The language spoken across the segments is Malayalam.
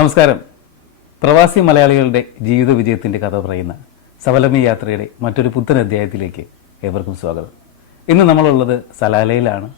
നമസ്കാരം. പ്രവാസി മലയാളികളുടെ ജീവിത വിജയത്തിൻ്റെ കഥ പറയുന്ന സഫലമി യാത്രയുടെ മറ്റൊരു പുത്തൻ അധ്യായത്തിലേക്ക് ഏവർക്കും സ്വാഗതം. ഇന്ന് നമ്മളുള്ളത് സലാലയിലാണ്.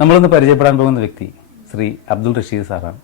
നമ്മളിന്ന് പരിചയപ്പെടാൻ പോകുന്ന വ്യക്തി ശ്രീ അബ്ദുൾ റഷീദ് സാറാണ്.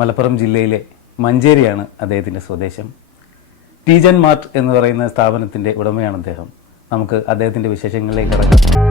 മലപ്പുറം ജില്ലയിലെ മഞ്ചേരിയാണ് അദ്ദേഹത്തിൻ്റെ സ്വദേശം. ടീജൻ മാർട്ട് എന്ന് പറയുന്ന സ്ഥാപനത്തിൻ്റെ ഉടമയാണ് അദ്ദേഹം. നമുക്ക് അദ്ദേഹത്തിൻ്റെ വിശേഷങ്ങളിലേക്ക് കടക്കാം.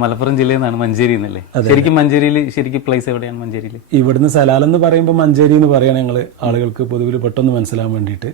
മലപ്പുറം ജില്ലയിൽ നിന്നാണ്, മഞ്ചേരി എന്നല്ലേ? ശരിക്കും മഞ്ചേരിയിൽ പ്ലേസ് എവിടെയാണ്? മഞ്ചേരിയിൽ ഇവിടുന്ന് സലാല എന്ന് പറയുമ്പോൾ മഞ്ചേരി എന്ന് പറയാണ് ഞങ്ങൾ ആളുകൾക്ക് പൊതുവിൽ പെട്ടെന്ന് മനസ്സിലാൻ വേണ്ടിയിട്ട്.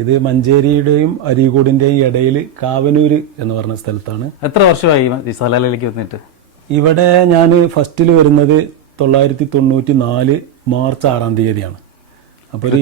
ഇത് മഞ്ചേരിയുടെയും അരീക്കോടിന്റെയും ഇടയിൽ കാവനൂര് എന്ന് പറഞ്ഞ സ്ഥലത്താണ്. എത്ര വർഷമായി സലാലയിലേക്ക് വന്നിട്ട്? ഇവിടെ ഞാൻ ഫസ്റ്റിൽ വരുന്നത് 1994 മാർച്ച് 6-ാം തീയതിയാണ്. അപ്പൊ ഒരു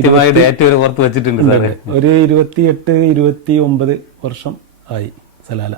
28-29 വർഷം ആയി സലാല.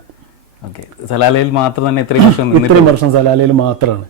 സലാലയിൽ മാത്രം തന്നെ ഇത്രയും വർഷം സലാലയിൽ മാത്രമാണ്.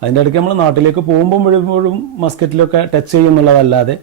അതിന്റെ ഇടയ്ക്ക് നമ്മൾ നാട്ടിലേക്ക് പോകുമ്പോഴും മസ്കറ്റിലൊക്കെ ടച്ച് ചെയ്യുന്നുള്ളതല്ലാതെ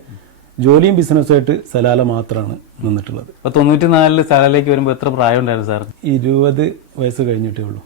ജോലിയും ബിസിനസ്സുമായിട്ട് സലാല മാത്രമാണ് നിന്നിട്ടുള്ളത്. 94 സലാലയിലേക്ക് വരുമ്പോൾ എത്ര പ്രായം ഉണ്ടായിരുന്നു സാർ? 20 വയസ്സ് കഴിഞ്ഞിട്ടേ ഉള്ളൂ.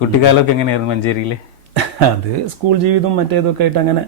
കുട്ടിക്കാലമൊക്കെ എങ്ങനെയായിരുന്നു മഞ്ചേരിയിലെ? അത് സ്കൂൾ ജീവിതം മറ്റേതൊക്കെ ആയിട്ട് അങ്ങനെ.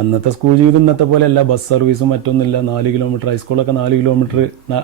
അന്നത്തെ സ്കൂൾ ജീവിതം ഇന്നത്തെ പോലെ അല്ല. ബസ് സർവീസും മറ്റൊന്നുമില്ല. 4 കിലോമീറ്റർ, ഹൈസ്കൂളൊക്കെ 4 കിലോമീറ്റർ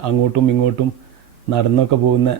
അങ്ങോട്ടും ഇങ്ങോട്ടും നടന്നൊക്കെ പോകുന്ന,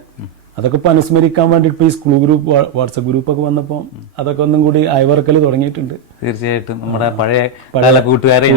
അതൊക്കെ ഇപ്പൊ അനുസ്മരിക്കാൻ വേണ്ടിട്ട് ഇപ്പൊ ഈ സ്കൂൾ ഗ്രൂപ്പ്, വാട്സപ്പ് ഗ്രൂപ്പ് ഒക്കെ വന്നപ്പോ അതൊക്കെ ഒന്നും കൂടി അയവർക്കൽ തുടങ്ങിയിട്ടുണ്ട്. തീർച്ചയായിട്ടും നമ്മുടെ പഴയ കൂട്ടുകാരെ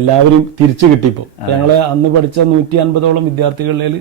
എല്ലാവരും തിരിച്ചു കിട്ടിപ്പോ. ഞങ്ങളെ അന്ന് പഠിച്ച 150ഓളം വിദ്യാർത്ഥികളിൽ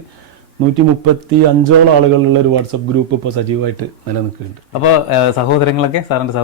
135ഓളം ആളുകളുള്ള ഒരു വാട്സപ്പ് ഗ്രൂപ്പ് ഇപ്പൊ സജീവമായിട്ട് നിലനിൽക്കുന്നുണ്ട്. അപ്പൊ സഹോദരങ്ങളൊക്കെ, സാറിന്റെ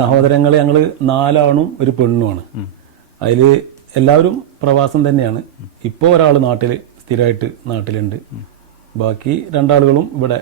സഹോദരങ്ങൾ ഞങ്ങള് 4 ആണും 1 പെണ്ണുമാണ്. അതില് എല്ലാവരും പ്രവാസം തന്നെയാണ്. ഇപ്പൊ ഒരാള് നാട്ടില് സ്ഥിരമായിട്ട് നാട്ടിലുണ്ട്. ബാക്കി 2 ആളുകളും ഇവിടെ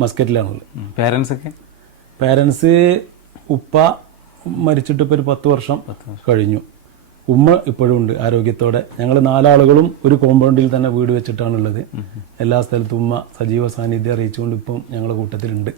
മസ്കറ്റിലാണുള്ളത്. പേരൻസ് ഉപ്പ മരിച്ചിട്ട് ഇപ്പൊ ഒരു 10 വർഷം കഴിഞ്ഞു. ഉമ്മ ഇപ്പോഴും ഉണ്ട് ആരോഗ്യത്തോടെ. ഞങ്ങൾ 4 ആളുകളും ഒരു കോമ്പൗണ്ടിൽ തന്നെ വീട് വെച്ചിട്ടാണുള്ളത്. എല്ലാ സ്ഥലത്തും ഉമ്മ സജീവ സാന്നിധ്യം അറിയിച്ചുകൊണ്ട് ഇപ്പം ഞങ്ങളുടെ കൂട്ടത്തിലുണ്ട്.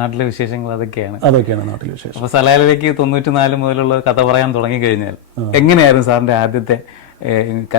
നാട്ടിലെ വിശേഷങ്ങൾ അതൊക്കെയാണ് നാട്ടിലെ വിശേഷം. അപ്പൊ സലാലയിലേക്ക് 94 മുതലുള്ള കഥ പറയാൻ തുടങ്ങി കഴിഞ്ഞാൽ എങ്ങനെയായിരുന്നു സാറിന്റെ ആദ്യത്തെ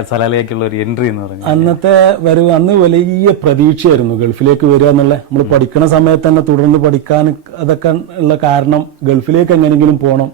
സലാലയിലേക്കുള്ള ഒരു എൻട്രി എന്ന് പറഞ്ഞാൽ? അന്നത്തെ വരവ്, അന്ന് വലിയ പ്രതീക്ഷയായിരുന്നു ഗൾഫിലേക്ക് വരിക എന്നുള്ള. നമ്മൾ പഠിക്കുന്ന സമയത്ത് തന്നെ തുടർന്ന് പഠിക്കാൻ അതൊക്കെ ഉള്ള കാരണം ഗൾഫിലേക്ക് എങ്ങനെയെങ്കിലും പോകണം,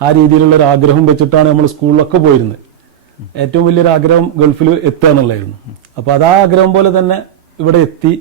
ആ രീതിയിലുള്ള ഒരു ആഗ്രഹം വെച്ചിട്ടാണ് നമ്മൾ സ്കൂളിലൊക്കെ പോയിരുന്നത്. ഏറ്റവും വലിയൊരു ആഗ്രഹം ഗൾഫിൽ എത്തുക എന്നുള്ളതായിരുന്നു. അപ്പൊ അതാ ആഗ്രഹം പോലെ തന്നെ ഇവിടെ എത്തി.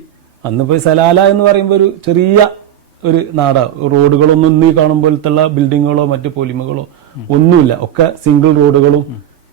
അന്നിപ്പോ സലാല എന്ന് പറയുമ്പോൾ ഒരു ചെറിയ ഒരു നാടാ. റോഡുകളൊന്നും ഇന്നീ കാണുമ്പോഴത്തുള്ള ബിൽഡിങ്ങുകളോ മറ്റു പൊലിമകളോ ഒന്നുമില്ല. ഒക്കെ സിംഗിൾ റോഡുകളും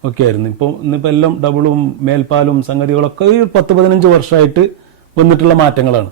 ഒക്കെ ആയിരുന്നു. ഇന്നിപ്പോ എല്ലാം ഡബിളും മേൽപ്പാലും സംഗതികളൊക്കെ 10-15 വർഷമായിട്ട് വന്നിട്ടുള്ള മാറ്റങ്ങളാണ്.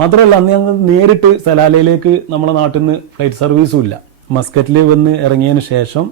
മാത്രമല്ല അന്ന് ഞങ്ങൾ നേരിട്ട് സലാലയിലേക്ക് നമ്മളെ നാട്ടിൽ നിന്ന് ഫ്ലൈറ്റ് സർവീസും ഇല്ല. മസ്കറ്റിൽ വന്ന് ഇറങ്ങിയതിന് ശേഷം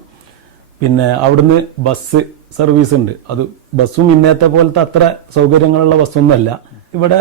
പിന്നെ അവിടുന്ന് ബസ് സർവീസ് ഉണ്ട്. അത് ബസ്സും ഇന്നത്തെ പോലത്തെ അത്ര സൗകര്യങ്ങളുള്ള ബസ്സൊന്നുമല്ല. ഇവിടെ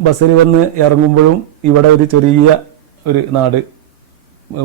ബസ്സിൽ വന്ന് ഇറങ്ങുമ്പോഴും ഇവിടെ ഒരു ചെറിയ ഒരു നാട്,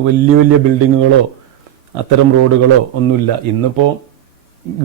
വലിയ വലിയ ബിൽഡിങ്ങുകളോ അത്തരം റോഡുകളോ ഒന്നുമില്ല. ഇന്നിപ്പോ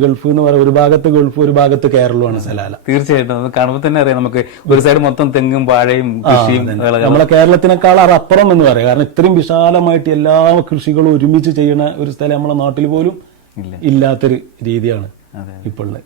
ഗൾഫ് എന്ന് പറയുക, ഒരു ഭാഗത്ത് ഗൾഫ് ഒരു ഭാഗത്ത് കേരളമാണ് സലാല. തീർച്ചയായിട്ടും കാണുമ്പോൾ തന്നെ അറിയാം നമുക്ക്. ഒരു സൈഡ് മൊത്തം തെങ്ങും വാഴയും കൃഷിയും. നമ്മളെ കേരളത്തിനേക്കാൾ അപ്പുറം എന്ന് പറയാം. കാരണം ഇത്രയും വിശാലമായിട്ട് എല്ലാ കൃഷികളും ഒരുമിച്ച് ചെയ്യുന്ന ഒരു സ്ഥലം നമ്മളെ നാട്ടിൽ പോലും ഇല്ലാത്തൊരു രീതിയാണ് ഇപ്പോൾ ഉള്ളത്.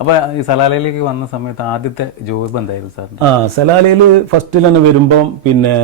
അപ്പൊ ഈ സലാലയിലേക്ക് വന്ന സമയത്ത് ആദ്യത്തെ ജോബ് എന്തായിരുന്നു സാർ? സലാലയില് ഫസ്റ്റിൽ തന്നെ വരുമ്പം പിന്നെ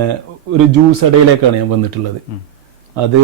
ഒരു ജ്യൂസ് ഇടയിലേക്കാണ് ഞാൻ വന്നിട്ടുള്ളത്. അത്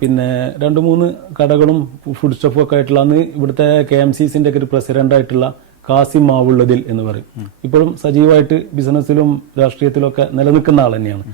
പിന്നെ 2-3 കടകളും ഫുഡ് സ്റ്റഫും ഒക്കെ ആയിട്ടുള്ള, അന്ന് ഇവിടുത്തെ KMCCന്റെ ഒക്കെ ഒരു പ്രസിഡന്റ് ആയിട്ടുള്ള കാസിം മാവുള്ളതിൽ എന്ന് പറയും. ഇപ്പോഴും സജീവമായിട്ട് ബിസിനസ്സിലും രാഷ്ട്രീയത്തിലും ഒക്കെ നിലനിൽക്കുന്ന ആൾ തന്നെയാണ്.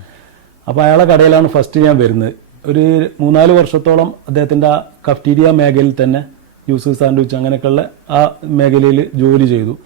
അപ്പൊ അയാളെ കടയിലാണ് ഫസ്റ്റ് ഞാൻ വരുന്നത്. ഒരു 3-4 വർഷത്തോളം അദ്ദേഹത്തിന്റെ ആ കഫ്റ്റീരിയ മേഖലയിൽ തന്നെ ജ്യൂസ്, സാൻഡ്വിച്ച് അങ്ങനെയൊക്കെയുള്ള ആ മേഖലയിൽ ജോലി ചെയ്തു.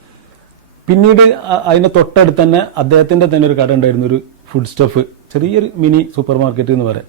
പിന്നീട് അതിന്റെ തൊട്ടടുത്ത് തന്നെ അദ്ദേഹത്തിന്റെ തന്നെ ഒരു കട ഉണ്ടായിരുന്നു, ഒരു ഫുഡ് സ്റ്റഫ്, ചെറിയൊരു മിനി സൂപ്പർ മാർക്കറ്റ് എന്ന് പറയാം.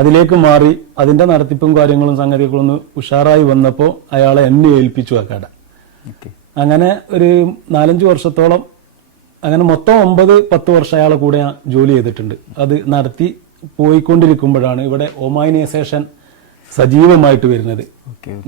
അതിലേക്ക് മാറി അതിന്റെ നടത്തിപ്പും കാര്യങ്ങളും സംഗതികളൊന്ന് ഉഷാറായി വന്നപ്പോൾ അയാളെ എന്നെ ഏൽപ്പിച്ചു ആ കട. അങ്ങനെ ഒരു 4-5 വർഷത്തോളം, അങ്ങനെ മൊത്തം 9-10 വർഷം അയാളെ കൂടെ ഞാൻ ജോലി ചെയ്തിട്ടുണ്ട്. അത് നടത്തി പോയിക്കൊണ്ടിരിക്കുമ്പോഴാണ് ഇവിടെ ഒമാനൈസേഷൻ സജീവമായിട്ട് വരുന്നത്.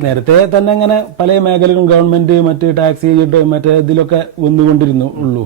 നേരത്തെ തന്നെ അങ്ങനെ പല മേഖലകളും ഗവൺമെന്റ് മറ്റ് ടാക്സി മറ്റേ ഇതിലൊക്കെ വന്നുകൊണ്ടിരുന്നു ഉള്ളൂ.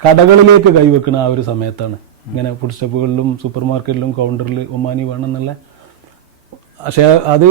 കടകളിലേക്ക് കൈവെക്കുന്ന ആ ഒരു സമയത്താണ് ഇങ്ങനെ ഫുഡ് സ്റ്റെപ്പുകളിലും സൂപ്പർ മാർക്കറ്റിലും കൗണ്ടറിൽ ഒമാനി വേണമെന്നുള്ള പക്ഷെ അത്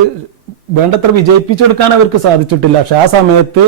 വേണ്ടത്ര വിജയിപ്പിച്ചെടുക്കാൻ അവർക്ക് സാധിച്ചിട്ടില്ല. പക്ഷെ ആ സമയത്ത്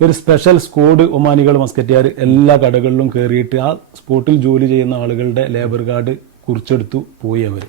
ഒരു സ്പെഷ്യൽ സ്ക്വാഡ് ഒമാനികൾ മസ്കറ്റുകാർ എല്ലാ കടകളിലും കയറിയിട്ട് ആ സ്പോട്ടിൽ ജോലി ചെയ്യുന്ന ആളുകളുടെ ലേബർ കാർഡ് കുറിച്ചെടുത്തു പോയി അവർ.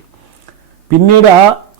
പിന്നീട്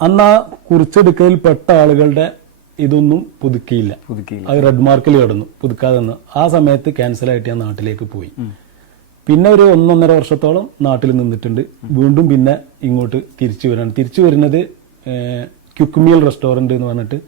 അന്ന് ആ കുറിച്ചെടുക്കലിൽ പെട്ട ആളുകളുടെ ഇതൊന്നും പുതുക്കിയില്ല. അത് റെഡ് മാർക്കിൽ കിടന്നു, പുതുക്കാതെ നിന്ന്. ആ സമയത്ത് ക്യാൻസലായിട്ട് ഞാൻ നാട്ടിലേക്ക് പോയി. പിന്നെ ഒരു 1.5 വർഷത്തോളം നാട്ടിൽ നിന്നിട്ടുണ്ട്. വീണ്ടും പിന്നെ ഇങ്ങോട്ട് തിരിച്ചു വരാണ്. തിരിച്ചു വരുന്നത് ക്യുക്ക് മീൽ റെസ്റ്റോറന്റ് എന്ന് പറഞ്ഞിട്ട്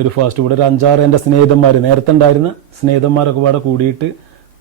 ഒരു ഫാസ്റ്റ് ഫുഡ്, ഒരു 5-6 എൻ്റെ സ്നേഹിതന്മാർ, നേരത്തെ ഉണ്ടായിരുന്ന സ്നേഹിതന്മാരൊക്കെ പാടെ കൂടിയിട്ട്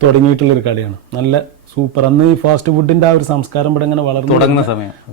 തുടങ്ങിയിട്ടുള്ളൊരു കടയാണ്. നല്ല സൂപ്പർ. അന്ന് ഈ ഫാസ്റ്റ് ഫുഡിന്റെ ആ ഒരു സംസ്കാരം ഇവിടെ ഇങ്ങനെ വളർന്നു തുടങ്ങുന്ന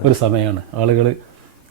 ഒരു സമയമാണ്. ആളുകൾ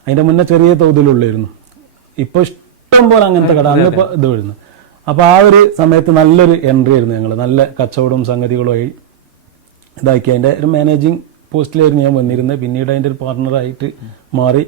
അതിന്റെ മുന്നേ ചെറിയ തോതിലുള്ളായിരുന്നു. ഇപ്പൊ ഇഷ്ടം പോലെ അങ്ങനത്തെ കട അന്നിപ്പോ ഇത് വരുന്നു. അപ്പൊ ആ ഒരു സമയത്ത് നല്ലൊരു എൻട്രി ആയിരുന്നു ഞങ്ങൾ. നല്ല കച്ചവടവും സംഗതികളുമായി ഇതാക്കി. അതിന്റെ ഒരു മാനേജിങ് പോസ്റ്റിലായിരുന്നു ഞാൻ വന്നിരുന്നത്. പിന്നീട് അതിന്റെ ഒരു പാർട്ണറായിട്ട് മാറി.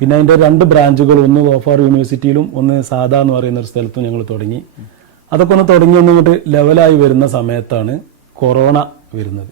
പിന്നെ അതിന്റെ 2 ബ്രാഞ്ചുകൾ, ഒന്ന് വോഫാർ യൂണിവേഴ്സിറ്റിയിലും ഒന്ന് സാദാ എന്ന് പറയുന്ന ഒരു സ്ഥലത്തും ഞങ്ങൾ തുടങ്ങി. അതൊക്കെ ഒന്ന് തുടങ്ങി ഒന്നിങ്ങോട്ട് ലെവലായി വരുന്ന സമയത്താണ് കൊറോണ വരുന്നത്.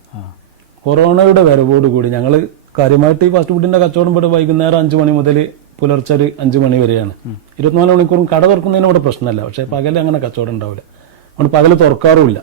കൊറോണയുടെ വരവോടുകൂടി ഞങ്ങൾ കാര്യമായിട്ട് ഈ ഫാസ്റ്റ് ഫുഡിന്റെ കച്ചവടം ഇവിടെ വൈകുന്നേരം 5 മണി മുതൽ പുലർച്ചെ ഒരു 5 മണി വരെയാണ്. 24 മണിക്കൂറും കട തുറക്കുന്നതിന് ഇവിടെ പ്രശ്നമല്ല. പക്ഷെ പകല് അങ്ങനെ കച്ചവടം ഉണ്ടാവില്ല. അതുകൊണ്ട് പകല് തുറക്കാറുമില്ല.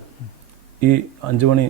ഈ 5 മണി,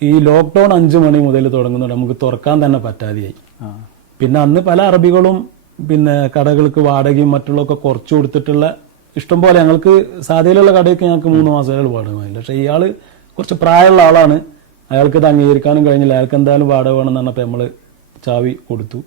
ഈ ലോക്ക്ഡൌൺ 5 മണി മുതൽ തുടങ്ങുന്നുണ്ട്. നമുക്ക് തുറക്കാൻ തന്നെ പറ്റാതെയായി. പിന്നെ അന്ന് പല അറബികളും പിന്നെ കടകൾക്ക് വാടകയും മറ്റുള്ളതൊക്കെ കുറച്ചു കൊടുത്തിട്ടുള്ള ഇഷ്ടംപോലെ. ഞങ്ങൾക്ക് സാധ്യതയിലുള്ള കടയൊക്കെ ഞങ്ങൾക്ക് 3 മാസങ്ങൾ വാടകമായില്ല. പക്ഷെ ഇയാള് കുറച്ച് പ്രായമുള്ള ആളാണ്. അയാൾക്ക് ഇത് അംഗീകരിക്കാനും കഴിഞ്ഞില്ല. അയാൾക്ക് എന്തായാലും വാടക വേണമെന്ന് പറഞ്ഞപ്പോൾ നമ്മള് ചാവി കൊടുത്തു.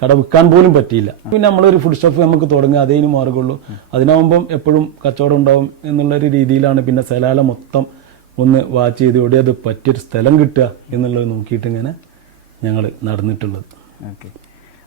കട വിൽക്കാൻ പോലും പറ്റിയില്ല. പിന്നെ നമ്മളൊരു ഫുഡ് സ്റ്റഫ് നമുക്ക് തുടങ്ങുക, അതേനും മാർഗമുള്ളൂ. അതിനാവുമ്പം എപ്പോഴും കച്ചവടം ഉണ്ടാവും എന്നുള്ളൊരു രീതിയിലാണ് പിന്നെ സലാല മൊത്തം ഒന്ന് വാച്ച് ചെയ്ത് എവിടെ അത് പറ്റിയൊരു സ്ഥലം കിട്ടുക എന്നുള്ളത് നോക്കിയിട്ട് ഇങ്ങനെ ഞങ്ങൾ നടന്നിട്ടുള്ളത്. ഓക്കെ.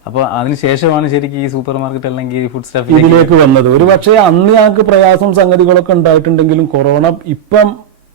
അപ്പോൾ അതിനുശേഷമാണ് ശരിക്കും ഈ സൂപ്പർ മാർക്കറ്റ് അല്ലെങ്കിൽ ഫുഡ് സ്റ്റഫ് ഇതിലേക്ക് വന്നത്. ഒരു പക്ഷേ അന്ന് ഞങ്ങൾക്ക് പ്രയാസം സംഗതികളൊക്കെ ഉണ്ടായിട്ടുണ്ടെങ്കിലും കൊറോണ ഇപ്പം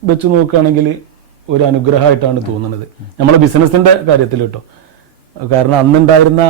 വെച്ച് നോക്കുകയാണെങ്കിൽ ഒരു അനുഗ്രഹമായിട്ടാണ് തോന്നുന്നത് നമ്മളെ ബിസിനസിന്റെ കാര്യത്തിൽ കേട്ടോ. കാരണം അന്നുണ്ടായിരുന്ന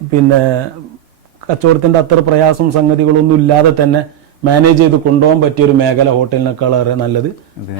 പിന്നെ കച്ചവടത്തിന്റെ അത്ര പ്രയാസം സംഗതികളൊന്നും ഇല്ലാതെ തന്നെ മാനേജ് ചെയ്ത് കൊണ്ടുപോകാൻ പറ്റിയ ഒരു മേഖല ഹോട്ടലിനേക്കാളേറെ നല്ലത്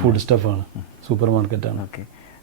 ഫുഡ് സ്റ്റഫാണ്, സൂപ്പർ മാർക്കറ്റാണ്. ഓക്കെ.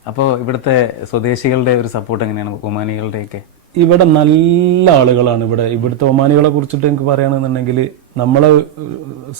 അപ്പോൾ ഇവിടുത്തെ സ്വദേശികളുടെ ഒരു സപ്പോർട്ട് എങ്ങനെയാണ്, ഒമാനികളുടെയൊക്കെ? ഇവിടെ നല്ല ആളുകളാണ്. ഇവിടുത്തെ ഒമാനികളെ കുറിച്ചിട്ട് എനിക്ക് പറയുകയാണെന്നുണ്ടെങ്കിൽ നമ്മളെ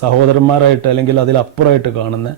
സഹോദരന്മാരായിട്ട് അല്ലെങ്കിൽ അതിലപ്പുറമായിട്ട് കാണുന്ന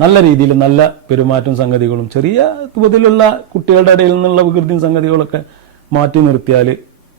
നല്ല രീതിയിൽ നല്ല പെരുമാറ്റം സംഗതികളും ചെറിയ തോതിലുള്ള കുട്ടികളുടെ ഇടയിൽ നിന്നുള്ള വികൃതിയും സംഗതികളൊക്കെ മാറ്റി നിർത്തിയാൽ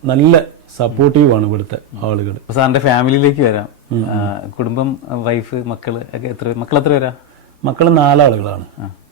നല്ല സപ്പോർട്ടീവാണ് ഇവിടുത്തെ ആളുകൾ. സാറിന്റെ ഫാമിലിയിലേക്ക് വരാം. കുടുംബം, വൈഫ്, മക്കള് ഒക്കെ മക്കൾ എത്ര പേരാ? മക്കൾ 4 ആളുകളാണ്.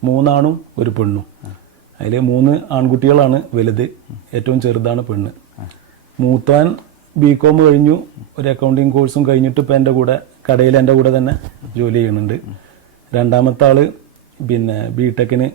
3 ആണും 1 പെണ്ണും. അതിൽ 3 ആൺകുട്ടികളാണ് വലുത്, ഏറ്റവും ചെറുതാണ് പെണ്ണ്. മൂത്താൻ BCom കഴിഞ്ഞു, ഒരു അക്കൗണ്ടിങ് കോഴ്സും കഴിഞ്ഞിട്ട് ഇപ്പം എൻ്റെ കൂടെ കടയിൽ എൻ്റെ കൂടെ തന്നെ ജോലി ചെയ്യുന്നുണ്ട്. രണ്ടാമത്തെ ആള് പിന്നെ BTechന്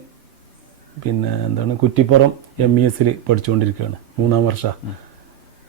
പിന്നെ കുറ്റിപ്പുറം MES പഠിച്ചുകൊണ്ടിരിക്കുകയാണ്, 3-ാം വർഷം.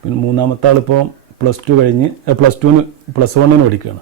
പിന്നെ മൂന്നാമത്തെ ആളിപ്പോൾ +2 കഴിഞ്ഞ് +1 പഠിക്കുകയാണ്.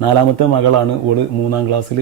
4-ാമത്തെ മകളാണ്, ഓള് 3-ാം ക്ലാസ്സിൽ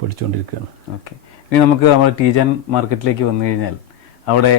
പഠിച്ചുകൊണ്ടിരിക്കുകയാണ്. ഓക്കെ. ഇനി നമുക്ക് നമ്മുടെ ടീജാൻ മാർക്കറ്റിലേക്ക് വന്നു കഴിഞ്ഞാൽ അവിടെ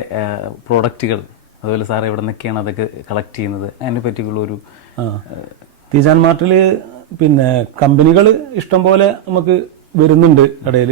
പ്രോഡക്റ്റുകൾ, അതുപോലെ സാർ എവിടെ നിന്നൊക്കെയാണ് അതൊക്കെ കളക്ട് ചെയ്യുന്നത്, അതിനെ പറ്റിയുള്ള ഒരു ടീജാൻ മാർട്ടിൽ പിന്നെ കമ്പനികൾ ഇഷ്ടം പോലെ നമുക്ക് വരുന്നുണ്ട് കടയിൽ.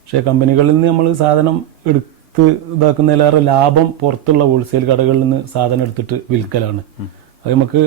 പക്ഷെ കമ്പനികളിൽ നിന്ന് നമ്മൾ സാധനം എടുത്ത് ഇതാക്കുന്നതിലേറെ ലാഭം പുറത്തുള്ള ഹോൾസെയിൽ കടകളിൽ നിന്ന് സാധനം എടുത്തിട്ട് വിൽക്കലാണ്. അത് നമുക്ക്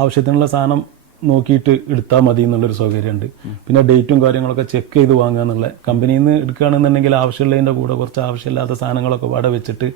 ആവശ്യത്തിനുള്ള സാധനം നോക്കിയിട്ട് എടുത്താൽ മതി എന്നുള്ളൊരു സൗകര്യമുണ്ട്. പിന്നെ ഡേറ്റും കാര്യങ്ങളൊക്കെ ചെക്ക് ചെയ്ത് വാങ്ങുക എന്നുള്ള. കമ്പനിയിൽ നിന്ന് എടുക്കുകയാണെന്നുണ്ടെങ്കിൽ ആവശ്യമുള്ളതിൻ്റെ കൂടെ കുറച്ച് ആവശ്യമില്ലാത്ത സാധനങ്ങളൊക്കെ പാടെ വെച്ചിട്ട്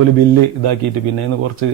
ഒരു ബില്ല് ഇതാക്കിയിട്ട് പിന്നെ കുറച്ച്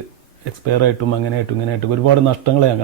എക്സ്പയർ ആയിട്ടും അങ്ങനെയായിട്ടും ഇങ്ങനെയായിട്ടും ഒരുപാട് നഷ്ടങ്ങളെ ഞാൻ